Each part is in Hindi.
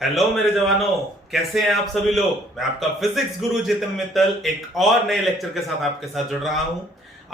हेलो मेरे जवानों, कैसे हैं आप सभी लोग। मैं आपका फिजिक्स गुरु जितिन मित्तल एक और नए लेक्चर के साथ आपके साथ जुड़ रहा हूं।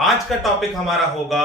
आज का टॉपिक हमारा होगा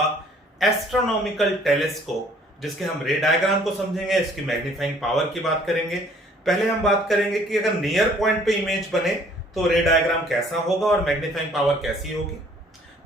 एस्ट्रोनॉमिकल टेलीस्कोप, जिसके हम रे डायग्राम को समझेंगे, इसकी मैग्नीफाइंग पावर की बात करेंगे। पहले हम बात करेंगे कि अगर नियर पॉइंट पे इमेज बने तो रे डायग्राम कैसा होगा और मैग्नीफाइंग पावर कैसी होगी।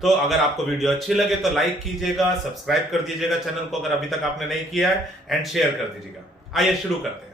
तो अगर आपको वीडियो अच्छी लगे तो लाइक कीजिएगा, सब्सक्राइब कर दीजिएगा चैनल को अगर अभी तक आपने नहीं किया है, एंड शेयर कर दीजिएगा। आइए शुरू करते हैं।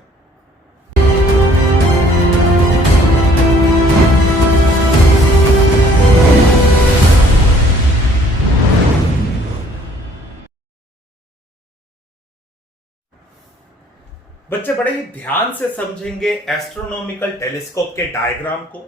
बच्चे बड़े ही ध्यान से समझेंगे एस्ट्रोनॉमिकल टेलीस्कोप के डायग्राम को।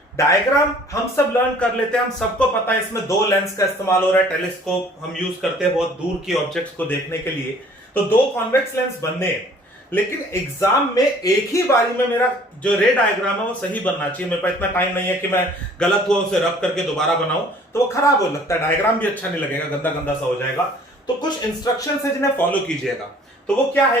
डायग्राम हम सब लर्न कर लेते हैं, हम सबको पता है इसमें दो लेंस का इस्तेमाल हो रहा है। टेलीस्कोप हम यूज करते हैं बहुत दूर की ऑब्जेक्ट्स को देखने के लिए, तो दो कॉन्वेक्स लेंस बनने हैं। लेकिन एग्जाम में एक ही बारी में मेरा जो रे डायग्राम है वो सही बनना चाहिए। मेरे पास इतना टाइम नहीं है कि मैं गलत हुआ उसे रब करके दोबारा बनाऊं, तो वो खराब हो लगता है, डायग्राम भी अच्छा नहीं लगेगा, गंदा गंदा सा हो जाएगा। तो कुछ इंस्ट्रक्शन है जिन्हें फॉलो कीजिएगा। तो वो क्या है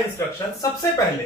इंस्ट्रक्शन? सबसे पहले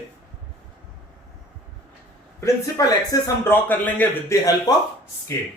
प्रिंसिपल एक्सिस हम ड्रॉ कर लेंगे with the help of scale.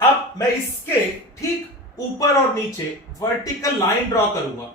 अब मैं इसके ठीक ऊपर और नीचे वर्टिकल लाइन ड्रॉ करूंगा।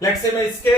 लेट्स से मैं इसके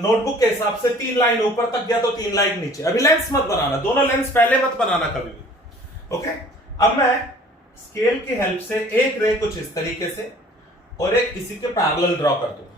नोटबुक के हिसाब से 3 लाइन ऊपर तक गया तो 3 लाइन नीचे। अभी लेंस मत बनाना, दोनों लेंस पहले मत बनाना कभी भी। ओके, अब मैं स्केल की हेल्प से एक रे कुछ इस तरीके से और एक इसी के पैरेलल ड्रॉ कर दूंगा।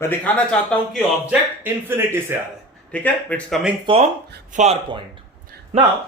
मैं दिखाना चाहता हूं कि ऑब्जेक्ट इंफिनिटी से आ रहा है, ठीक है, it's coming from far point. Now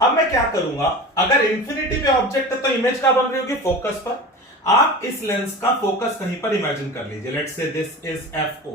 अब मैं क्या करूंगा, अगर इंफिनिटी पे ऑब्जेक्ट है तो इमेज कहां बन रही होगी? फोकस पर। आप इस लेंस का फोकस कहीं पर इमेजिन कर लीजिए। Let's say this is FO।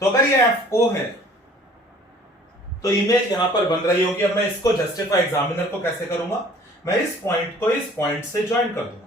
तो अगर ये FO है तो इमेज यहां पर बन रही होगी। अब मैं इसको जस्टिफाई एग्जामिनर को कैसे करूंगा? मैं इस पॉइंट को इस पॉइंट से ज्वाइन कर दूंगा।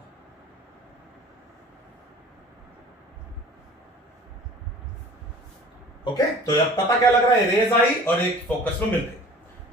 ओके, तो अब पता क्या लग रहा है? रेज आई और एक फोकस में मिल गई,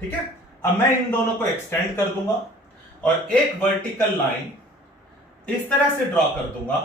ठीक है। अब मैं इन दोनों को एक्सटेंड कर दूंगा और एक वर्टिकल लाइन इस तरह से ड्रॉ कर दूंगा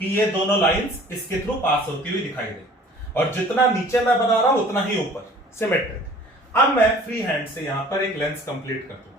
कि ये दोनों लाइंस इसके थ्रू पास होती हुई दिखाई दे, और जितना नीचे मैं बना रहा हूं उतना ही ऊपर, सिमेट्रिक। अब मैं फ्री हैंड से यहां पर एक लेंस कंप्लीट कर दूंगा।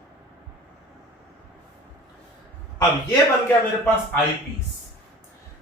अब ये बन गया मेरे पास आई पीस।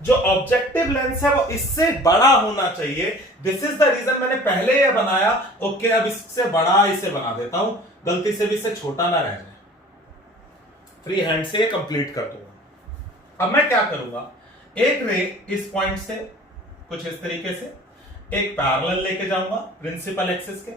जो ऑब्जेक्टिव लेंस है वो इससे बड़ा होना चाहिए। दिस इज द रीजन मैंने पहले ये बनाया। ओके, अब इससे बड़ा इसे बना देता हूं, गलती से भी इससे छोटा ना रह जाए। फ्री हैंड से कंप्लीट कर दूंगा। अब मैं क्या करूंगा, एक रे इस पॉइंट से कुछ इस तरीके से एक पैरेलल लेके जाऊंगा प्रिंसिपल एक्सिस के।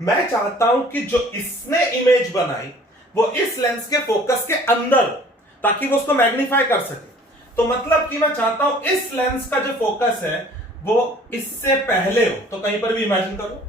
मैं चाहता हूं कि जो इसने इमेज बनाई वो इस लेंस के फोकस के अंदर हो, ताकि वो उसको मैग्नीफाई कर सके। तो मतलब कि मैं चाहता हूं इस लेंस का जो फोकस है वो इससे पहले हो। तो कहीं पर भी इमेजिन करो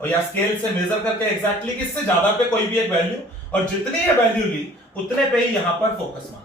और या स्केल से मेजर करके एग्जैक्टली कि इससे ज्यादा पे कोई भी एक वैल्यू, और जितनी ये वैल्यू ली उतने पे ही यहां पर फोकस मान।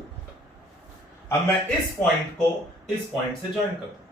अब मैं इस पॉइंट को इस पॉइंट से ज्वाइन कर दूंगा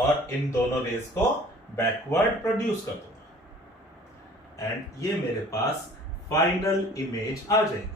और इन दोनों रेज को बैकवर्ड प्रोड्यूस कर दूंगा, एंड ये मेरे पास फाइनल इमेज आ जाएगी।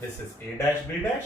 This is A dash B dash.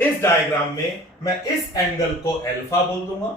इस डायग्राम में मैं इस एंगल को अल्फा बोल दूंगा।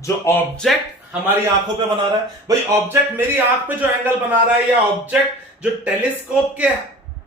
जो ऑब्जेक्ट हमारी आंखों पे बना रहा है, भाई ऑब्जेक्ट मेरी आंख पे जो एंगल बना रहा है या ऑब्जेक्ट जो टेलीस्कोप के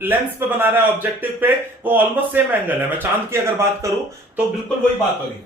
लेंस पे बना रहा है ऑब्जेक्टिव पे, वो ऑलमोस्ट सेम एंगल है। मैं चांद की अगर बात करूं तो बिल्कुल वही बात हो रही है।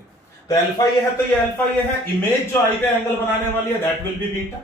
तो अल्फा ये है तो ये अल्फा ये है। इमेज जो आई पे एंगल बनाने वाली है दैट विल बी बीटा।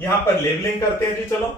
यहां पर लेबलिंग करते हैं जी, चलो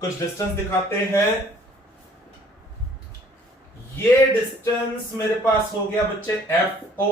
कुछ डिस्टेंस दिखाते हैं। ये डिस्टेंस मेरे पास हो गया बच्चे FO,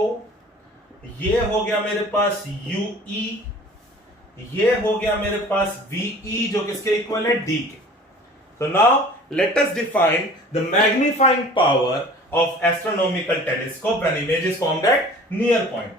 ये हो गया मेरे पास UE, ये हो गया मेरे पास VE जो किसके इक्वल है? D के। So now let us define the magnifying power of astronomical telescope when image is formed at near point.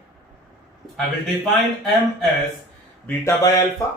I will define M as beta by alpha.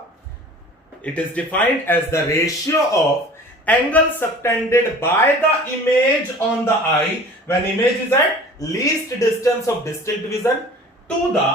It is defined as the ratio of angle subtended by the image on the eye when image is at least distance of distinct vision to the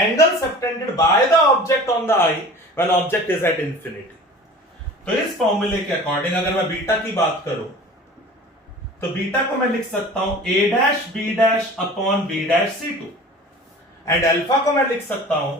angle subtended by the object on the eye when object is at infinity. तो इस फॉर्मूले के अकॉर्डिंग अगर मैं बीटा की बात करूं तो बीटा को मैं लिख सकता हूं A dash B dash upon B dash C2। And alpha को मैं लिख सकता हूं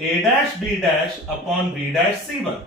a dash b dash upon b dash c1।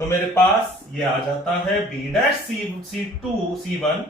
तो मेरे पास ये आ जाता है b dash c2 c1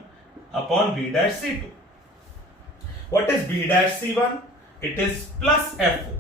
upon b dash c2। What is b dash c1? It is plus fo।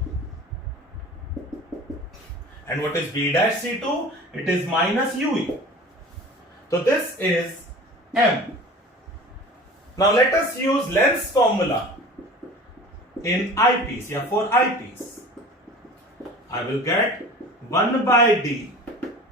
and what is b dash c2? It is minus ue. So this is m. Now let us use length formula in eyepiece या for eyepiece. I will get 1 by d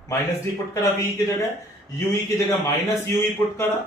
minus d put करा v की जगह, ue की जगह minus ue पुट करा।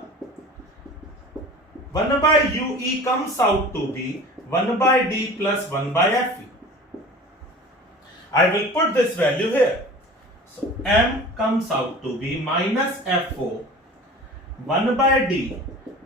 1 by ue comes out to be 1 by d plus 1 by fe. I will put this value here. So m comes out to be minus fo 1 by d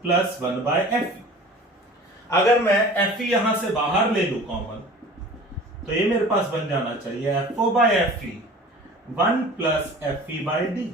plus 1 by fe. अगर मैं fe यहां से बाहर ले लूं कॉमन, तो ये मेरे पास बन जाना चाहिए fo by fe 1 plus fe by d.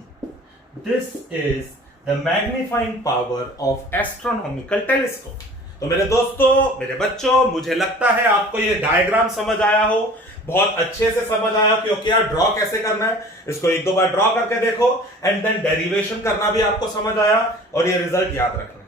This is the magnifying power of astronomical telescope. तो मेरे दोस्तों, मेरे बच्चों, मुझे लगता है आपको ये डायग्राम समझ आया हो, बहुत अच्छे से समझ आया क्योंकि यार ड्रॉ कैसे करना है, इसको एक दो बार ड्रॉ करके देखो एंड देन डेरिवेशन करना भी आपको समझ आया और ये रिजल्ट याद रखना है।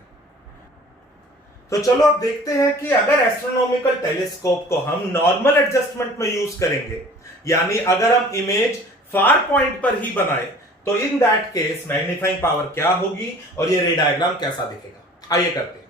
तो चलो अब देखते हैं कि अगर एस्ट्रोनॉमिकल टेलीस्कोप को हम नॉर्मल एडजस्टमेंट में यूज करेंगे, यानी अगर हम इमेज फार पॉइंट पर ही बनाए, तो in that case magnifying power क्या होगी और ये रे डायग्राम कैसा दिखेगा। आइए करते हैं।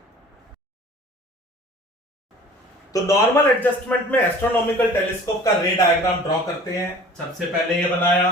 तो नॉर्मल एडजस्टमेंट में एस्ट्रोनॉमिकल टेलीस्कोप का रे डायग्राम ड्रॉ करते हैं। सबसे पहले ये बनाया,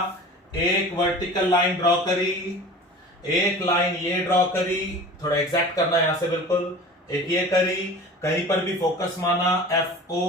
एक वर्टिकल लाइन ड्रॉ करी, एक लाइन ये ड्रॉ करी, थोड़ा एग्जैक्ट करना है यहां से बिल्कुल, एक ये करी, कहीं पर भी फोकस माना FO,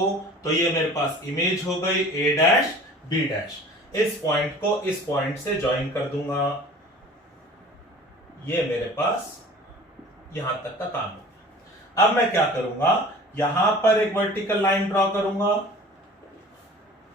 तो ये मेरे पास इमेज हो गई A डैश B डैश। इस पॉइंट को इस पॉइंट से ज्वाइन कर दूंगा, ये मेरे पास यहां तक का काम हो। अब मैं क्या करूंगा, यहां पर एक वर्टिकल लाइन ड्रॉ करूंगा,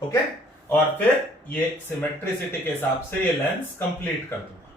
ओके, और फिर ये सिमेट्रिसिटी के हिसाब से ये लेंस कंप्लीट कर दूंगा।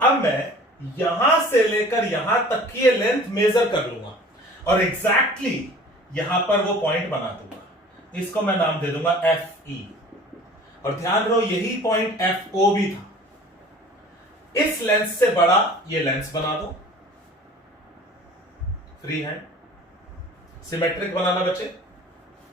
अब मैं यहां से लेकर यहां तक की ये लेंथ मेजर कर लूंगा और एग्जैक्टली यहां पर वो पॉइंट बना दूंगा। इसको मैं नाम दे दूंगा FE, और ध्यान रहो यही पॉइंट FO भी था। इस लेंस से बड़ा ये लेंस बना दो, फ्री हैंड, सिमेट्रिक बनाना बच्चे।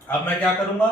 अब मैं क्या करूंगा,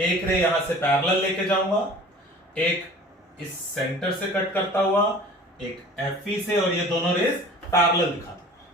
एक रे यहां से पैरेलल लेके जाऊंगा, एक इस सेंटर से कट करता हुआ, एक FE से, और ये दोनों रेज पैरेलल दिखा दूंगा,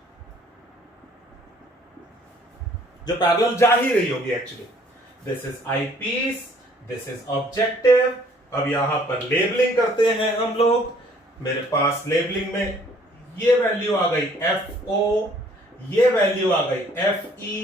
जो पैरेलल जा ही रही होगी actually. This is eyepiece, this is objective. अब यहां पर लेबलिंग करते हैं हम लोग। मेरे पास लेबलिंग में ये वैल्यू आ गई FO, ये वैल्यू आ गई FE,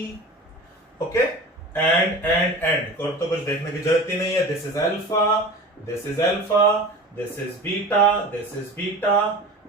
ओके, एंड और तो कुछ देखने की जरूरत ही नहीं है। This is alpha, this is alpha, this is beta, this is beta,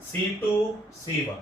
C2 C1,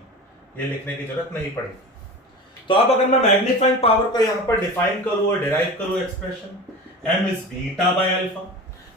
ये लिखने की जरूरत नहीं पड़ेगी। तो अब अगर मैं मैग्नीफाइंग पावर को यहां पर डिफाइन करूं और डिराइव करूं expression, m is beta by alpha,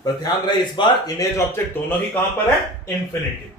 तो ध्यान रहे इस बार इमेज ऑब्जेक्ट दोनों ही कहां पर है, इंफिनिटी।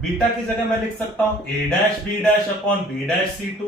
बीटा की जगह मैं लिख सकता हूं A dash B dash upon B dash C2।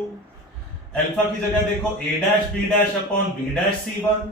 Alpha की जगह देखो A dash B dash upon B dash C1।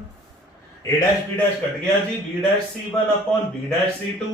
A dash B dash cut गया जी, B dash C1 upon B dash C2।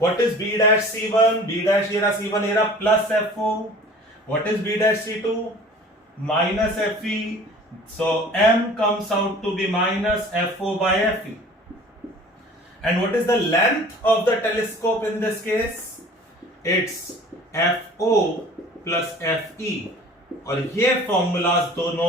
What is B dash C1? B dash ये रहा C1 ये रहा plus FO। What is B dash C2? Minus FE। So M comes out to be minus FO by FE. And what is the length of the telescope in this case? It's FO plus FE, और ये फॉर्मूलाज दोनों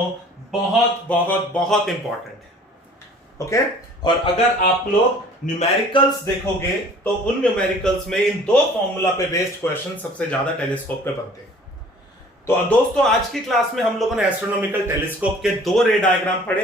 बहुत बहुत बहुत इंपॉर्टेंट है, ओके। और अगर आप लोग न्यूमेरिकल्स देखोगे तो उन न्यूमेरिकल्स में इन दो फॉर्मूला पे बेस्ड क्वेश्चन सबसे ज्यादा टेलीस्कोप पे बनते हैं। तो दोस्तों आज की क्लास में हम लोगों ने एस्ट्रोनॉमिकल टेलीस्कोप के दो रे डायग्राम पढ़े,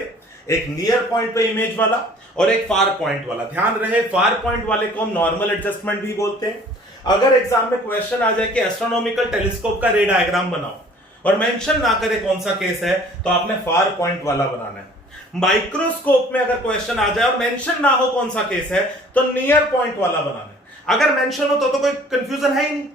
एक नियर पॉइंट पे इमेज वाला और एक फार पॉइंट वाला। ध्यान रहे फार पॉइंट वाले को हम नॉर्मल एडजस्टमेंट भी बोलते हैं। अगर एग्जाम में क्वेश्चन आ जाए कि एस्ट्रोनॉमिकल टेलीस्कोप का रे डायग्राम बनाओ और मेंशन ना करे कौन सा केस है, तो आपने फार पॉइंट वाला बनाना है। माइक्रोस्कोप में अगर क्वेश्चन आ जाए और मेंशन ना हो कौन सा केस है, तो नियर पॉइंट वाला बनाना है। अगर मेंशन हो तो कोई कंफ्यूजन है ही नहीं।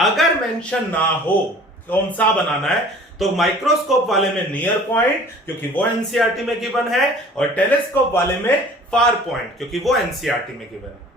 अगर मेंशन ना हो कौन सा बनाना है, तो माइक्रोस्कोप वाले में नियर पॉइंट क्योंकि वो एनसीईआरटी में गिवन है, और टेलीस्कोप वाले में फार पॉइंट क्योंकि वो एनसीईआरटी में गिवन है।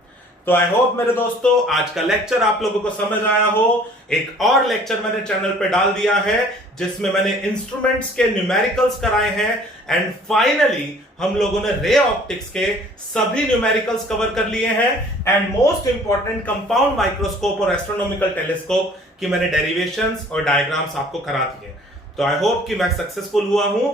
तो आई होप मेरे दोस्तों आज का लेक्चर आप लोगों को समझ आया हो। एक और लेक्चर मैंने चैनल पे डाल दिया है जिसमें मैंने इंस्ट्रूमेंट्स के न्यूमेरिकल्स कराए हैं, एंड फाइनली हम लोगों ने रे ऑप्टिक्स के सभी न्यूमेरिकल्स कवर कर लिए हैं, and most important compound microscope और एस्ट्रोनॉमिकल टेलीस्कोप की मैंने डेरिवेशंस और डायग्राम्स आपको करा दिए। तो आई होप कि मैं सक्सेसफुल हुआ हूं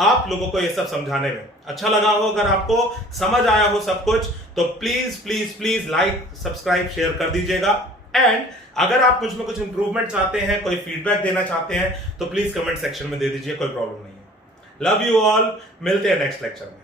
आप लोगों को ये सब समझाने में। अच्छा लगा हो, अगर आपको समझ आया हो सब कुछ, तो please please please like subscribe share कर दीजिएगा। एंड अगर आप मुझ में कुछ इंप्रूवमेंट चाहते हैं, कोई फीडबैक देना चाहते हैं, तो प्लीज कमेंट सेक्शन में दे दीजिए, कोई प्रॉब्लम नहीं है। लव यू ऑल, मिलते हैं नेक्स्ट लेक्चर में।